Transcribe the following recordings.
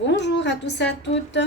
Bonjour à tous et à toutes,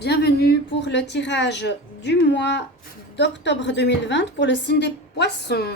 bienvenue pour le tirage du mois d'octobre 2020 pour le signe des poissons.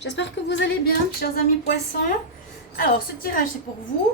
J'espère que vous allez bien, chers amis poissons. Alors, ce tirage c'est pour vous,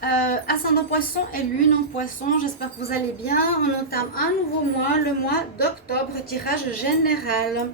ascendant poisson et lune en poisson. J'espère que vous allez bien. On entame un nouveau mois, le mois d'octobre, tirage général.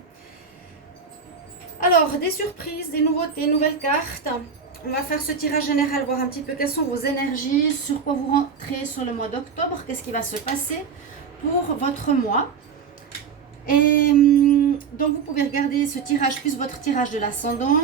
Alors, des surprises, des nouveautés, nouvelles cartes. On va faire ce tirage général, voir un petit peu quelles sont vos énergies, sur quoi vous rentrez sur le mois d'octobre, qu'est-ce qui va se passer pour votre mois. Et donc, vous pouvez regarder ce tirage plus votre tirage de l'ascendant.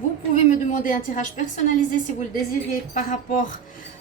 Vous pouvez me demander un tirage personnalisé si vous le désirez par rapport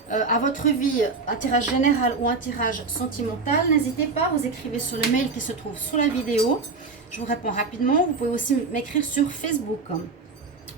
à votre vie, un tirage général ou un tirage sentimental. N'hésitez pas, vous écrivez sur le mail qui se trouve sous la vidéo. Je vous réponds rapidement. Vous pouvez aussi m'écrire sur Facebook.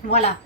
Voilà.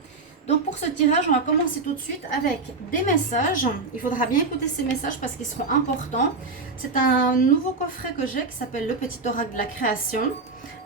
Donc pour ce tirage, on va commencer tout de suite avec des messages. Il faudra bien écouter ces messages parce qu'ils seront importants. C'est un nouveau coffret que j'ai qui s'appelle le petit oracle de la création,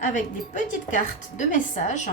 avec des petites cartes de messages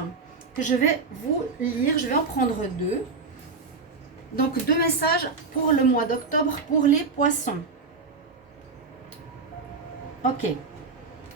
que je vais vous lire. Je vais en prendre deux. Donc deux messages pour le mois d'octobre pour les poissons. Ok.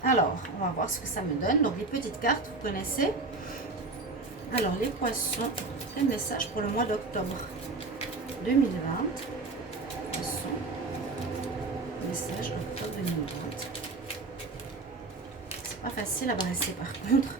Alors, on va voir ce que ça me donne. Donc les petites cartes, vous connaissez. Alors, les poissons, les messages pour le mois d'octobre 2020. Poissons, message octobre 2020. C'est pas facile à brasser par contre.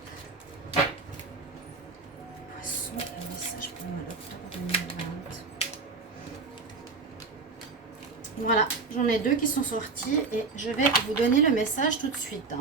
Poissons, les messages pour le mois d'octobre 2020. Voilà, j'en ai deux qui sont sortis et je vais vous donner le message tout de suite.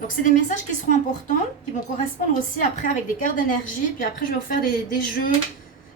Donc, c'est des messages qui seront importants, qui vont correspondre aussi après avec des cartes d'énergie. Puis après, je vais vous faire des jeux.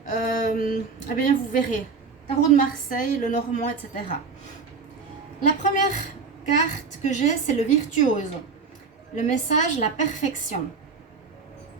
Eh bien, vous verrez. Tarot de Marseille, le Normand, etc. La première carte que j'ai, c'est le virtuose. Le message, la perfection.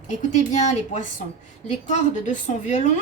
Écoutez bien les poissons. Les cordes de son violon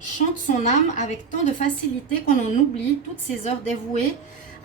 chantent son âme avec tant de facilité qu'on en oublie toutes ces heures dévouées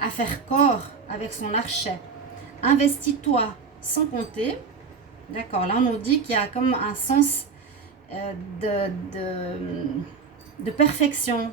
à faire corps avec son archet. Investis-toi sans compter. D'accord, là on nous dit qu'il y a comme un sens de perfection.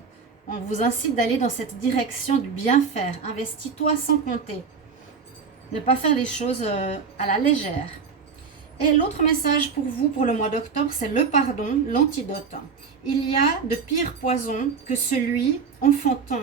On vous incite d'aller dans cette direction du bien faire. Investis-toi sans compter. Ne pas faire les choses à la légère. Et l'autre message pour vous pour le mois d'octobre, c'est le pardon, l'antidote. Il y a de pires poisons que celui enfantin.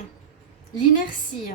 L'inertie.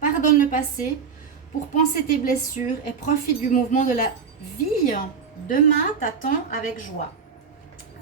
Pardonne le passé pour penser tes blessures et profite du mouvement de la vie. Demain t'attend avec joie.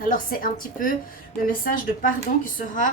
Alors c'est un petit peu le message de pardon qui sera,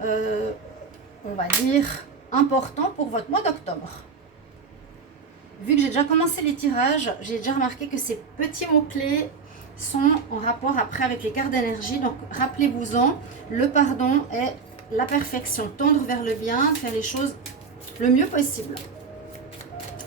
on va dire, important pour votre mois d'octobre. Vu que j'ai déjà commencé les tirages, j'ai déjà remarqué que ces petits mots-clés sont en rapport après avec les cartes d'énergie. Donc rappelez-vous-en, le pardon est la perfection, tendre vers le bien, faire les choses le mieux possible.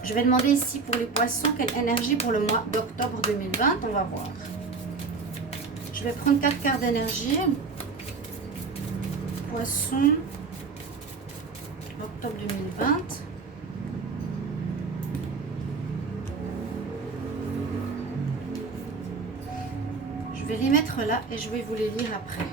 Je vais demander ici pour les poissons, quelle énergie pour le mois d'octobre 2020, on va voir. Je vais prendre 4 cartes d'énergie. Poissons, octobre 2020. Je vais les mettre là et je vais vous les lire après.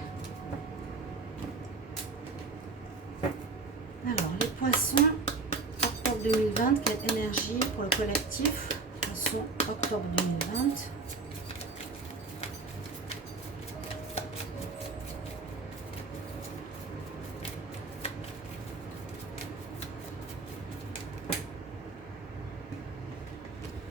Alors, les poissons, octobre 2020, quelle énergie pour le collectif? Poissons, octobre 2020.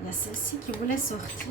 Il y a celle-ci qui voulait sortir.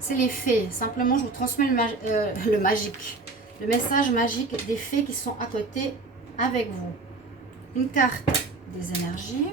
C'est les fées. Simplement, je vous transmets le magique. Le message magique des fées qui sont à côté avec vous. Une carte des énergies,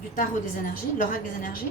du tarot des énergies, l'oracle des énergies.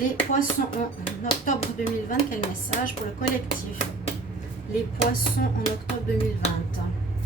Les poissons en octobre 2020, quel message pour le collectif? Les poissons en octobre 2020.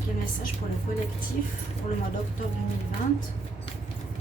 Quel message pour le collectif pour le mois d'octobre 2020?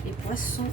Les poissons.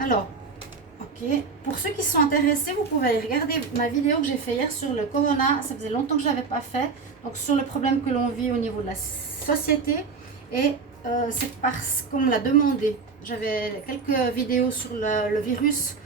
Alors, ok. Pour ceux qui sont intéressés, vous pouvez aller regarder ma vidéo que j'ai fait hier sur le corona. Ça faisait longtemps que je n'avais pas fait. Donc sur le problème que l'on vit au niveau de la société. Et c'est parce qu'on me l'a demandé. J'avais quelques vidéos sur le virus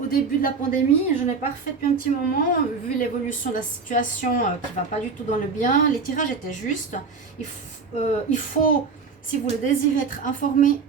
au début de la pandémie. Je n'ai pas refait depuis un petit moment. Vu l'évolution de la situation qui ne va pas du tout dans le bien. Les tirages étaient justes. Il faut, si vous le désirez, être informé.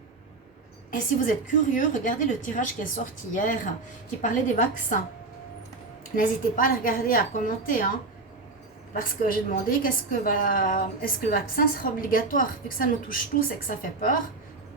Et si vous êtes curieux, regardez le tirage qui est sorti hier, qui parlait des vaccins. N'hésitez pas à le regarder, à commenter, hein, parce que j'ai demandé est-ce que le vaccin sera obligatoire, vu que ça nous touche tous et que ça fait peur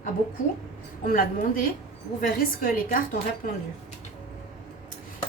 à beaucoup. On me l'a demandé. Vous verrez ce que les cartes ont répondu.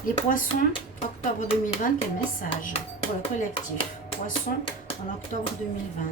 Les poissons, octobre 2020, quel message pour le collectif? Poissons en octobre 2020.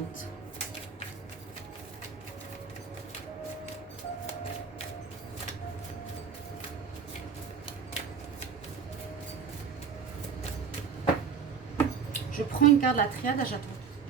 Je prends une carte de la triade,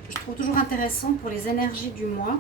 je trouve toujours intéressant pour les énergies du mois.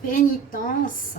Pénitence.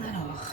Alors,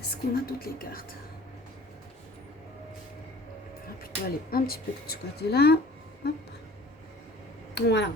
est-ce qu'on a toutes les cartes? On va plutôt aller un petit peu de ce côté-là. Hop. Voilà.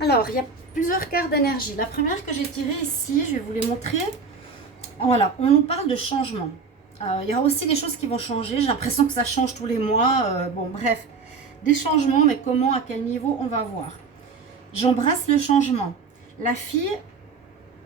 Alors, il y a plusieurs cartes d'énergie. La première que j'ai tirée ici, je vais vous les montrer. Voilà, on nous parle de changement. Il y aura aussi des choses qui vont changer. J'ai l'impression que ça change tous les mois. Bon, bref, des changements, mais comment, à quel niveau, on va voir. J'embrasse le changement. La fille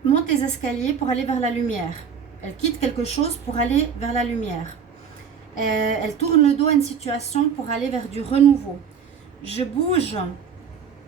monte les escaliers pour aller vers la lumière. Elle quitte quelque chose pour aller vers la lumière. Elle tourne le dos à une situation pour aller vers du renouveau. Je bouge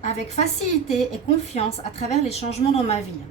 avec facilité et confiance à travers les changements dans ma vie.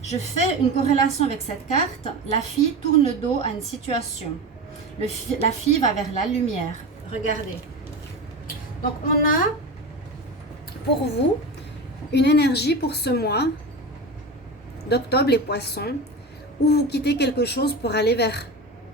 Je fais une corrélation avec cette carte. La fille tourne le dos à une situation. La fille va vers la lumière. Regardez. Donc, on a pour vous une énergie pour ce mois d'octobre, les poissons, où vous quittez quelque chose pour aller vers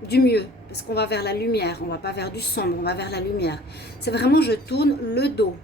du mieux. Parce qu'on va vers la lumière. On ne va pas vers du sombre, on va vers la lumière. C'est vraiment, je tourne le dos.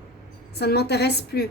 Ça ne m'intéresse plus.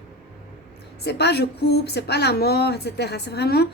C'est pas je coupe, c'est pas la mort, etc. C'est vraiment,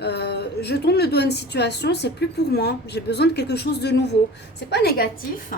je tourne le dos à une situation, c'est plus pour moi. J'ai besoin de quelque chose de nouveau. C'est pas négatif,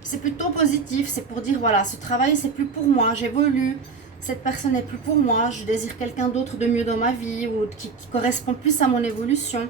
c'est plutôt positif. C'est pour dire, voilà, ce travail, c'est plus pour moi. J'évolue. Cette personne n'est plus pour moi. Je désire quelqu'un d'autre de mieux dans ma vie ou qui correspond plus à mon évolution.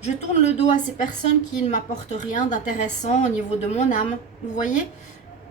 Je tourne le dos à ces personnes qui ne m'apportent rien d'intéressant au niveau de mon âme. Vous voyez,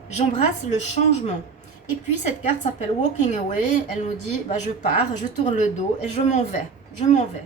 j'embrasse le changement. Et puis cette carte s'appelle Walking Away. Elle nous dit, bah, je pars, je tourne le dos et je m'en vais. Je m'en vais.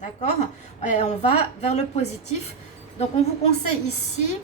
D'accord? Et on va vers le positif. Donc on vous conseille ici,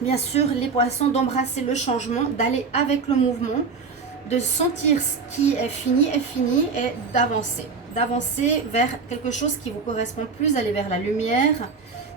bien sûr, les poissons, d'embrasser le changement, d'aller avec le mouvement, de sentir ce qui est fini et d'avancer. D'avancer vers quelque chose qui vous correspond plus, d'aller vers la lumière,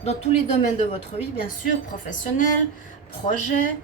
dans tous les domaines de votre vie, bien sûr, professionnel, projet,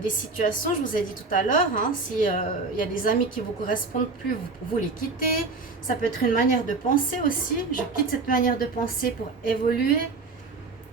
des situations, je vous ai dit tout à l'heure, hein, si y a des amis qui vous correspondent plus, vous les quittez. Ça peut être une manière de penser aussi. Je quitte cette manière de penser pour évoluer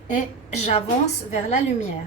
et j'avance vers la lumière.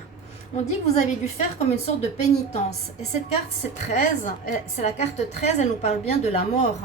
On dit que vous avez dû faire comme une sorte de pénitence. Et cette carte, c'est 13. C'est la carte 13, elle nous parle bien de la mort,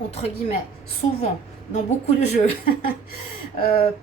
entre guillemets, souvent, dans beaucoup de jeux.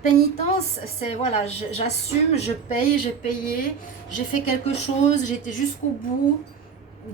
Pénitence, c'est voilà, j'assume, je paye, j'ai payé, j'ai fait quelque chose, j'ai été jusqu'au bout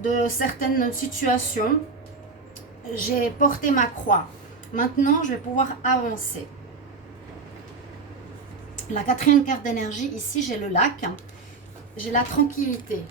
de certaines situations, j'ai porté ma croix. Maintenant, je vais pouvoir avancer. La quatrième carte d'énergie, ici, j'ai le lac, j'ai la tranquillité.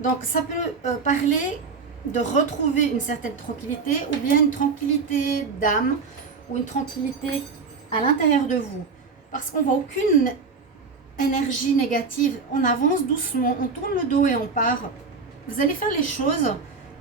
Donc, ça peut parler de retrouver une certaine tranquillité ou bien une tranquillité d'âme ou une tranquillité à l'intérieur de vous. Parce qu'on ne voit aucune énergie négative. On avance doucement, on tourne le dos et on part. Vous allez faire les choses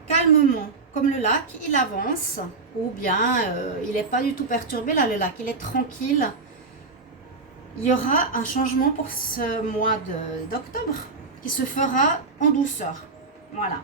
calmement. Comme le lac, il avance ou bien il n'est pas du tout perturbé. Là, le lac, il est tranquille. Il y aura un changement pour ce mois d'octobre qui se fera en douceur. Voilà.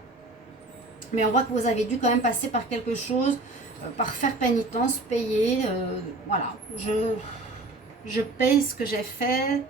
Mais on voit que vous avez dû quand même passer par quelque chose, par faire pénitence, payer. Voilà, je paye ce que j'ai fait,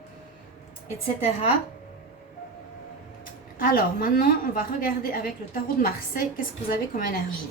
etc. Alors, maintenant, on va regarder avec le tarot de Marseille, qu'est-ce que vous avez comme énergie.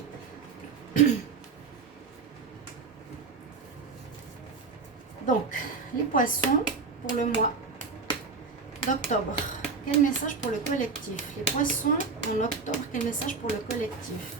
Donc, les poissons pour le mois d'octobre. Quel message pour le collectif? Les poissons en octobre, quel message pour le collectif?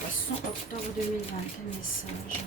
Poissons octobre 2020, quel message?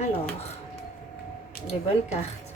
Alors, les bonnes cartes.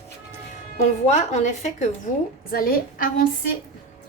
On voit en effet que vous allez avancer.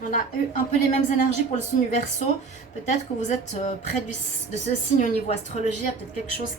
On a eu un peu les mêmes énergies pour le signe Verseau. Peut-être que vous êtes près de ce signe au niveau astrologie. Il y a peut-être quelque chose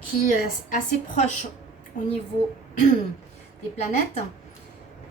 qui est assez proche au niveau des planètes.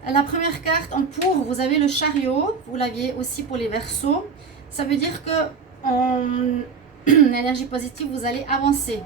La première carte en pour, vous avez le chariot. Vous l'aviez aussi pour les Verseaux. Ça veut dire que en énergie positive, vous allez avancer.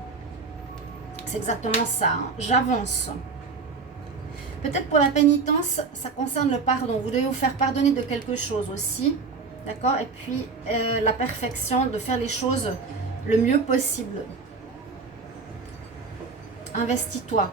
C'est exactement ça, hein. J'avance. Peut-être pour la pénitence, ça concerne le pardon. Vous devez vous faire pardonner de quelque chose aussi. D'accord? Et puis, la perfection, de faire les choses le mieux possible. Investis-toi.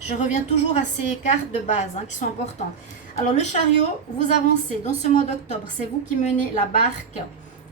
Je reviens toujours à ces cartes de base qui sont importantes. Alors, le chariot, vous avancez dans ce mois d'octobre. C'est vous qui menez la barque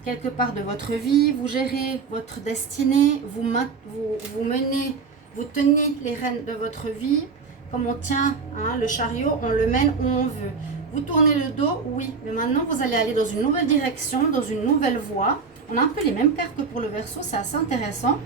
quelque part de votre vie. Vous gérez votre destinée. Vous menez... Vous tenez les rênes de votre vie, comme on tient le chariot, on le mène où on veut. Vous tournez le dos, oui, mais maintenant vous allez aller dans une nouvelle direction, dans une nouvelle voie. On a un peu les mêmes cartes que pour le Verseau, c'est assez intéressant.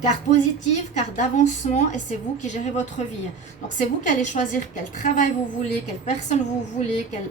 Carte positive, carte d'avancement, et c'est vous qui gérez votre vie. Donc c'est vous qui allez choisir quel travail vous voulez, quelle personne vous voulez, quel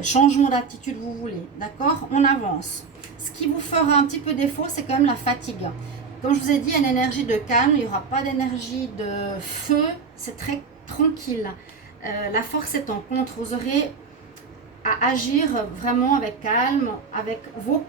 changement d'attitude vous voulez. D'accord? On avance. Ce qui vous fera un petit peu défaut, c'est quand même la fatigue. Comme je vous ai dit, il y a une énergie de calme, il n'y aura pas d'énergie de feu, c'est très tranquille. La force est en contre, vous aurez à agir vraiment avec calme, avec vos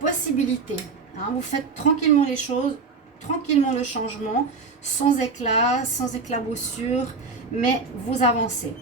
possibilités. Vous faites tranquillement les choses, tranquillement le changement, sans éclat, sans éclaboussure, mais vous avancez.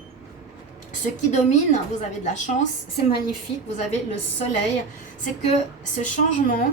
Ce qui domine, vous avez de la chance, c'est magnifique, vous avez le soleil. C'est que ce changement,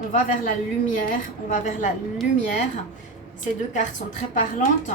on va vers la lumière, on va vers la lumière. Ces deux cartes sont très parlantes.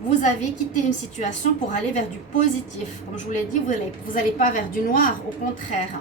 Vous avez quitté une situation pour aller vers du positif. Comme je vous l'ai dit, vous n'allez pas vers du noir, au contraire.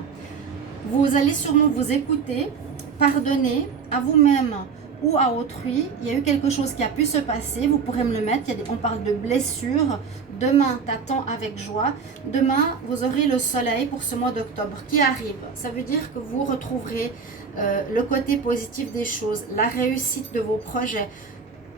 Vous allez sûrement vous écouter, pardonner à vous-même ou à autrui. Il y a eu quelque chose qui a pu se passer, vous pourrez me le mettre. On parle de blessures. Demain, t'attends avec joie. Demain, vous aurez le soleil pour ce mois d'octobre qui arrive. Ça veut dire que vous retrouverez le côté positif des choses, la réussite de vos projets,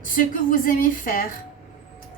ce que vous aimez faire.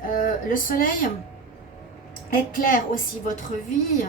Le soleil éclaire aussi votre vie,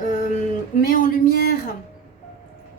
met en lumière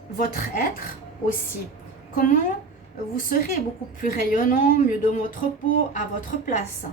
votre être aussi. Comment vous serez beaucoup plus rayonnant, mieux dans votre peau, à votre place.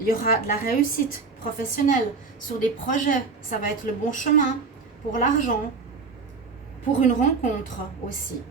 Il y aura de la réussite professionnelle sur des projets. Ça va être le bon chemin pour l'argent, pour une rencontre aussi.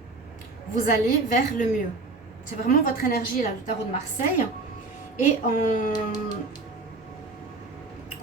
Vous allez vers le mieux. C'est vraiment votre énergie, là, le tarot de Marseille. Et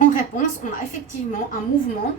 en réponse, on a effectivement un mouvement.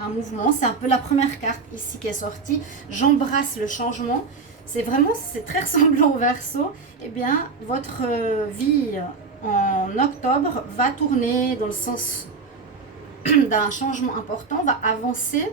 Un mouvement, c'est un peu la première carte ici qui est sortie. J'embrasse le changement. C'est très ressemblant au Verseau. Eh bien, votre vie en octobre va tourner dans le sens d'un changement important, va avancer.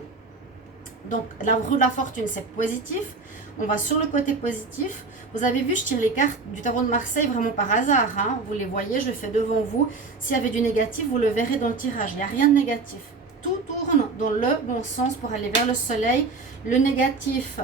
Donc, la roue de la fortune, c'est positif. On va sur le côté positif. Vous avez vu, je tire les cartes du tarot de Marseille vraiment par hasard. Vous les voyez, je le fais devant vous. S'il y avait du négatif, vous le verrez dans le tirage. Il n'y a rien de négatif. Tout tourne dans le bon sens pour aller vers le soleil. Le négatif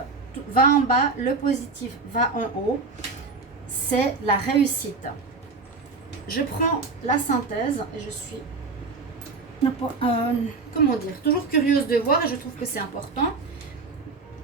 va en bas, le positif va en haut. C'est la réussite. Je prends la synthèse et je suis, comment dire, toujours curieuse de voir et je trouve que c'est important.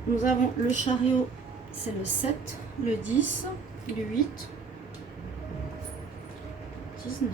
Nous avons le chariot, c'est le 7, le 10, le 8, 19.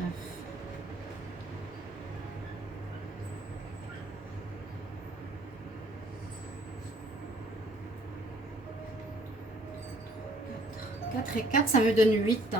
4 et 4, ça me donne 8.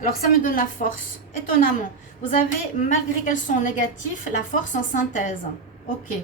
Alors, ça me donne la force, étonnamment. Vous avez, malgré qu'elles sont négatives, la force en synthèse. Ok.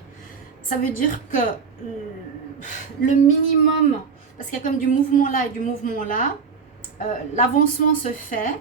Ça veut dire que le minimum, parce qu'il y a comme du mouvement là et du mouvement là, l'avancement se fait.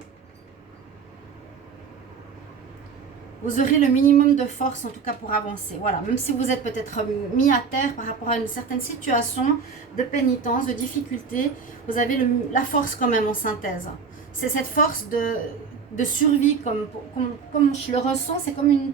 Vous aurez le minimum de force, en tout cas, pour avancer. Voilà, même si vous êtes peut-être mis à terre par rapport à une certaine situation de pénitence, de difficulté, vous avez la force quand même en synthèse. C'est cette force de survie, comme je le ressens, c'est comme une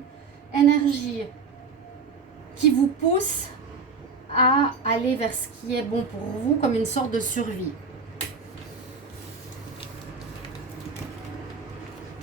énergie qui vous pousse à aller vers ce qui est bon pour vous, comme une sorte de survie.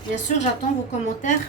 Bien sûr, j'attends vos commentaires.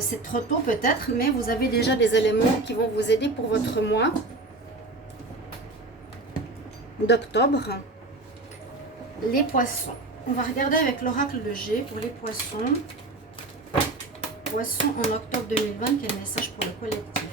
C'est trop tôt peut-être, mais vous avez déjà des éléments qui vont vous aider pour votre mois d'octobre. Les poissons. On va regarder avec l'oracle de G pour les poissons. Poissons en octobre 2020, quel message pour le collectif?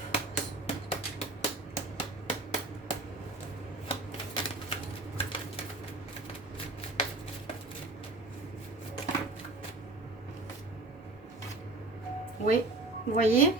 Oui, vous voyez,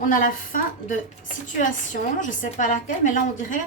on a la fin de situation, je ne sais pas laquelle, mais là on dirait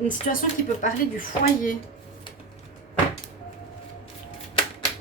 une situation qui peut parler du foyer.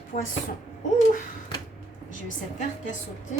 Poisson. Ouf, j'ai eu cette carte qui a sauté.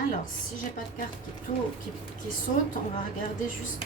Alors, si j'ai pas de carte qui saute, on va regarder juste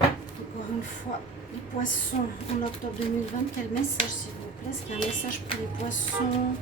encore une fois les poissons en octobre 2020. Quel message, s'il vous plaît? Est-ce qu'il y a un message pour les poissons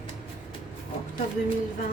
octobre 2020?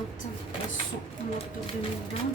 Poissons en octobre 2020.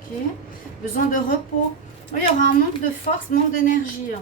Ok. Besoin de repos. Oui, il y aura un manque de force, manque d'énergie.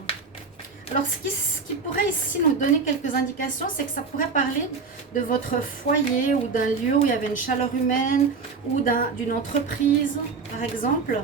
Alors, ce qui pourrait ici nous donner quelques indications, c'est que ça pourrait parler de votre foyer ou d'un lieu où il y avait une chaleur humaine ou d'une entreprise, par exemple,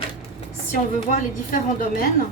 si on veut voir les différents domaines.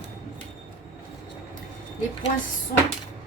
Les poissons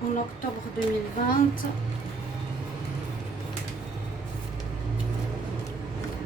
en octobre 2020.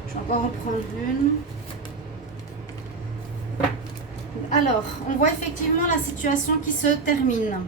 Je vais encore en prendre une. Alors, on voit effectivement la situation qui se termine.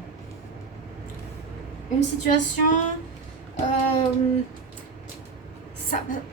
Une situation,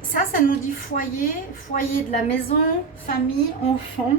ça nous dit foyer, foyer de la maison, famille, enfant.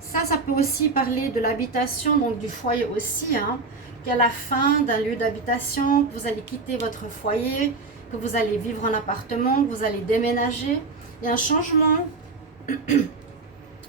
Ça peut aussi parler de l'habitation, donc du foyer aussi, hein, qu'à la fin d'un lieu d'habitation, que vous allez quitter votre foyer, que vous allez vivre en appartement, que vous allez déménager. Il y a un changement.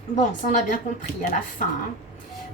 Bon, ça on a bien compris à la fin.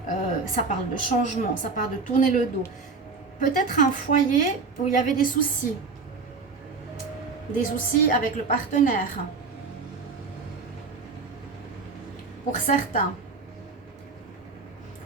Hein. Ça parle de changement, ça parle de tourner le dos. Peut-être un foyer où il y avait des soucis. Des soucis avec le partenaire. Pour certains.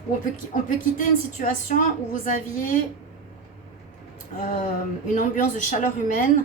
On peut quitter une situation où vous aviez une ambiance de chaleur humaine.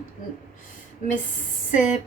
Mais c'est,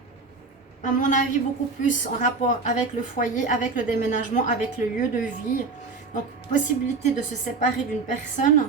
à mon avis, beaucoup plus en rapport avec le foyer, avec le déménagement, avec le lieu de vie. Donc, possibilité de se séparer d'une personne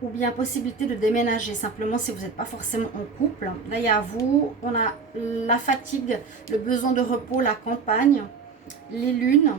ou bien possibilité de déménager, simplement si vous n'êtes pas forcément en couple. Là, il y a vous, on a la fatigue, le besoin de repos, la campagne, les lunes.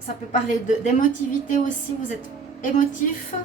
Ça peut parler d'émotivité aussi, vous êtes émotif,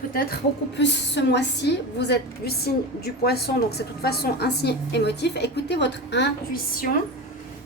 peut-être beaucoup plus ce mois-ci. Vous êtes du signe du poisson, donc c'est de toute façon un signe émotif. Écoutez votre intuition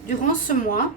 durant ce mois.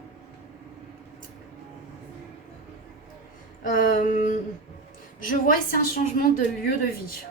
Je vois ici un changement de lieu de vie.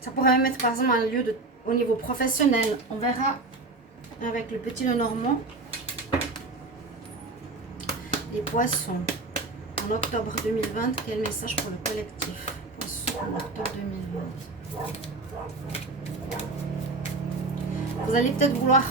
Ça pourrait même être par exemple un lieu au niveau professionnel. On verra avec le petit Lenormand. Les poissons en octobre 2020. Quel message pour le collectif? Poissons en octobre 2020. Vous allez peut-être vouloir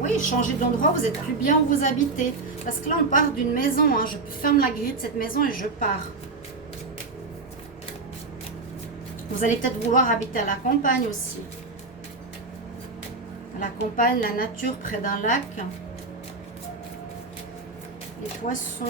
oui, changer d'endroit. Vous n'êtes plus bien où vous habitez. Parce que là, on part d'une maison. Hein. Je ferme la grille de cette maison et je pars. Vous allez peut-être vouloir habiter à la campagne aussi. À la campagne, la nature, près d'un lac. Les poissons.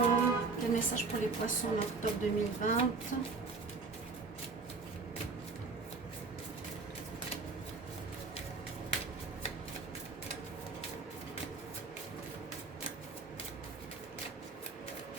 Quel message pour les poissons en octobre 2020?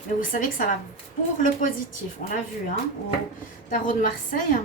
Mais vous savez que ça va pour le positif. On l'a vu hein, au tarot de Marseille.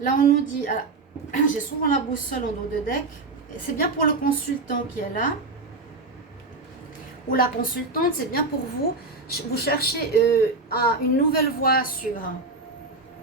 Là, on nous dit... j'ai souvent la boussole en dos de deck. C'est bien pour le consultant qui est là. Ou la consultante, c'est bien pour vous. Vous cherchez une nouvelle voie à suivre.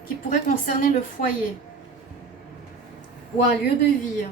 Qui pourrait concerner le foyer. Ou un lieu de vie.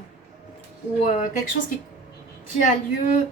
Ou quelque chose qui a lieu...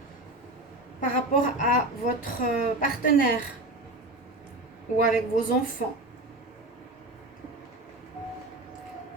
par rapport à votre partenaire ou avec vos enfants.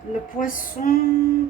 Le poisson.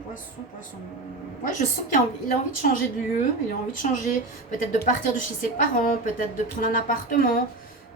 Ouais, je sens qu'il a envie de changer de lieu, il a envie de changer, peut-être de partir de chez ses parents, peut-être de prendre un appartement.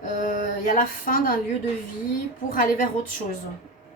Il y a la fin d'un lieu de vie pour aller vers autre chose.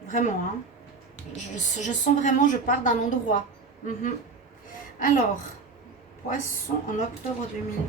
Vraiment, hein. Je sens vraiment, je pars d'un endroit. Alors... Poisson en octobre 2020.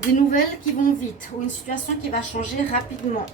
Des nouvelles qui vont vite ou une situation qui va changer rapidement.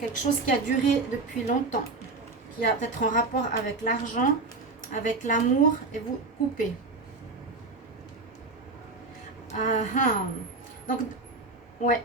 Quelque chose qui a duré depuis longtemps. Qui a peut-être un rapport avec l'argent, avec l'amour et vous coupez. Donc, ouais.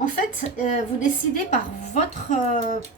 En fait, vous décidez par votre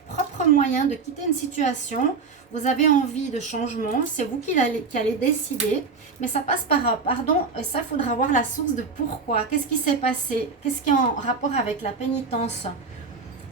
propre moyen de quitter une situation. Vous avez envie de changement. C'est vous qui allez décider. Mais ça passe par pardon. Et ça, il faudra voir la source de pourquoi. Qu'est-ce qui s'est passé? Qu'est-ce qui est en rapport avec la pénitence?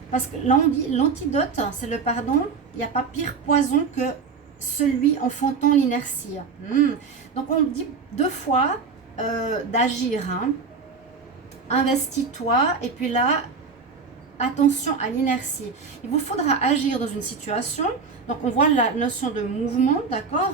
Parce que là, on dit l'antidote, c'est le pardon. Il n'y a pas pire poison que celui enfantant l'inertie. Donc, on dit 2 fois d'agir. Investis-toi et puis là, attention à l'inertie. Il vous faudra agir dans une situation. Donc, on voit la notion de mouvement, d'accord?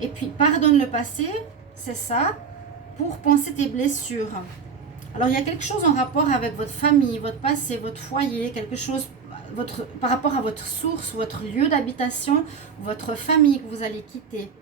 Et puis, pardonne le passé, c'est ça, pour penser tes blessures. Alors, il y a quelque chose en rapport avec votre famille, votre passé, votre foyer, quelque chose par rapport à votre source, votre lieu d'habitation, votre famille que vous allez quitter.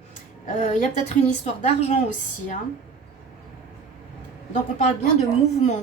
Il y a peut-être une histoire d'argent aussi, hein. Donc, on parle bien de mouvement.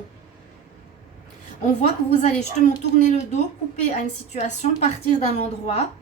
On voit que vous allez justement tourner le dos, couper à une situation, partir d'un endroit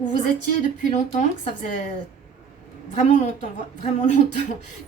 où vous étiez depuis longtemps, que ça faisait vraiment longtemps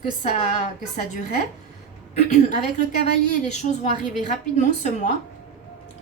que ça durait. Avec le cavalier, les choses vont arriver rapidement ce mois.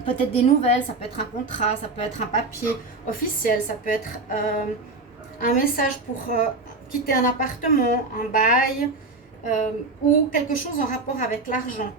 Peut-être des nouvelles, ça peut être un contrat, ça peut être un papier officiel, ça peut être un message pour quitter un appartement, un bail, ou quelque chose en rapport avec l'argent.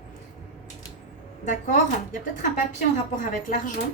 D'accord? Il y a peut-être un papier en rapport avec l'argent.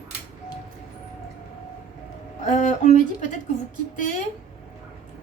On me dit peut-être que vous quittez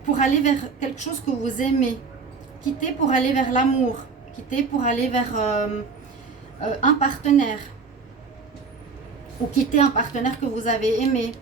pour aller vers quelque chose que vous aimez. Quittez pour aller vers l'amour. Quittez pour aller vers un partenaire. Ou quitter un partenaire que vous avez aimé.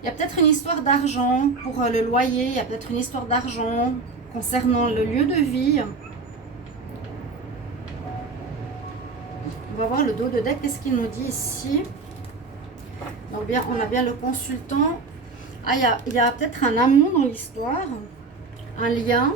Il y a peut-être une histoire d'argent pour le loyer. Il y a peut-être une histoire d'argent concernant le lieu de vie. On va voir le dos de deck. Qu'est-ce qu'il nous dit ici? Donc bien, on a bien le consultant. Ah, il y a peut-être un amour dans l'histoire. Un lien.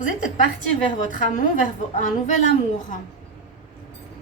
Vous allez peut-être partir vers votre amour, vers un nouvel amour.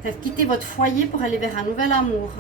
Peut-être quitter votre foyer pour aller vers un nouvel amour.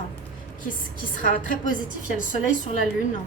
Qui sera très positif. Il y a le soleil sur la lune.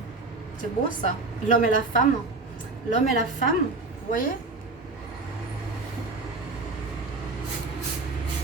C'est beau ça. L'homme et la femme. L'homme et la femme. Vous voyez?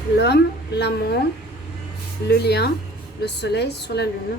L'homme, l'amant, le lien, le soleil sur la lune.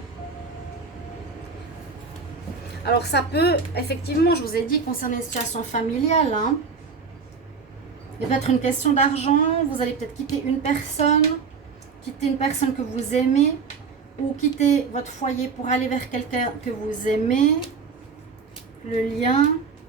Alors ça peut, effectivement, je vous ai dit, concerner une situation familiale. Hein. Il y a peut-être une question d'argent. Vous allez peut-être quitter une personne que vous aimez. Ou quitter votre foyer pour aller vers quelqu'un que vous aimez. Le lien,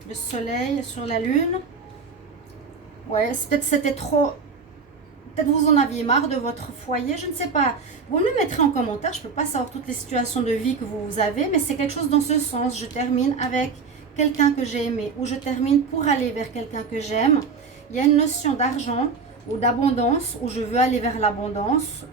le soleil sur la lune. Ouais, peut-être c'était trop peut-être vous en aviez marre de votre foyer, je ne sais pas. Vous me le mettrez en commentaire, je ne peux pas savoir toutes les situations de vie que vous avez, mais c'est quelque chose dans ce sens. Je termine avec quelqu'un que j'ai aimé, ou je termine pour aller vers quelqu'un que j'aime. Il y a une notion d'argent ou d'abondance, où je veux aller vers l'abondance.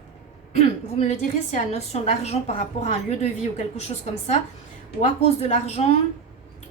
Vous me le direz s'il y a une notion d'argent par rapport à un lieu de vie ou quelque chose comme ça, ou à cause de l'argent,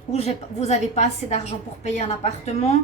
ou vous n'avez pas assez d'argent pour payer un appartement,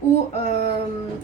ou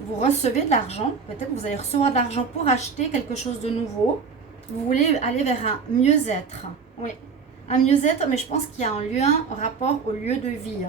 vous recevez de l'argent, peut-être vous allez recevoir de l'argent pour acheter quelque chose de nouveau. Vous voulez aller vers un mieux-être, oui, un mieux-être, mais je pense qu'il y a un lien, un rapport au lieu de vie,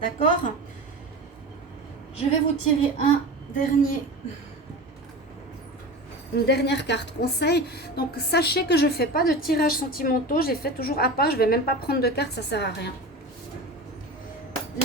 d'accord? Je vais vous tirer une dernière carte conseil. Donc sachez que je ne fais pas de tirage sentimentaux, j'ai fait toujours à part, je ne vais même pas prendre de cartes, ça ne sert à rien.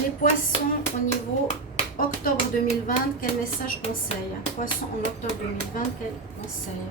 Les poissons au niveau octobre 2020, quel message conseil? Poissons en octobre 2020, quel conseil?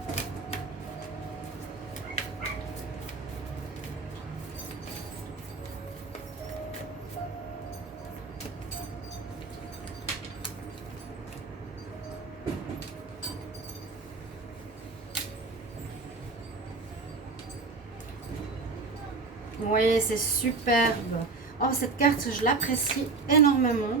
Oui, c'est superbe. Oh, cette carte, je l'apprécie énormément.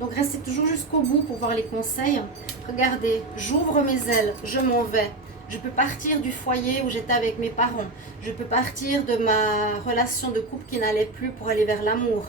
Donc, restez toujours jusqu'au bout pour voir les conseils. Regardez, j'ouvre mes ailes, je m'en vais. Je peux partir du foyer où j'étais avec mes parents. Je peux partir de ma relation de couple qui n'allait plus pour aller vers l'amour.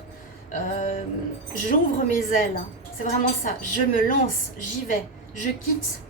J'ouvre mes ailes. C'est vraiment ça. Je me lance, j'y vais. Je quitte.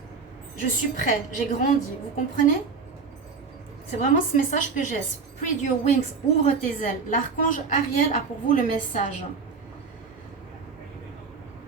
Je suis prêt, j'ai grandi. Vous comprenez? C'est vraiment ce message que j'ai. Spread your wings, ouvre tes ailes. L'archange Ariel a pour vous le message.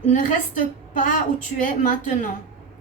Ne reste pas où tu es maintenant.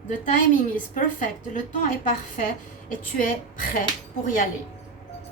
The timing is perfect. Le temps est parfait et tu es prêt pour y aller.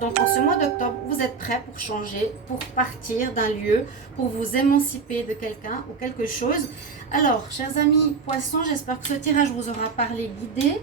Donc en ce mois d'octobre, vous êtes prêt pour changer, pour partir d'un lieu, pour vous émanciper de quelqu'un ou quelque chose. Alors, chers amis poissons, j'espère que ce tirage vous aura parlé, guidé.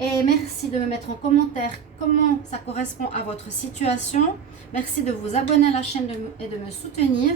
Et merci de me mettre en commentaire comment ça correspond à votre situation. Merci de vous abonner à la chaîne et de me soutenir.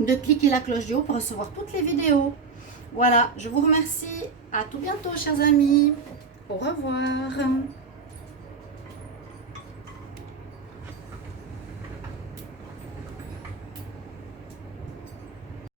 De cliquer la cloche du haut pour recevoir toutes les vidéos. Voilà, je vous remercie. À tout bientôt, chers amis. Au revoir.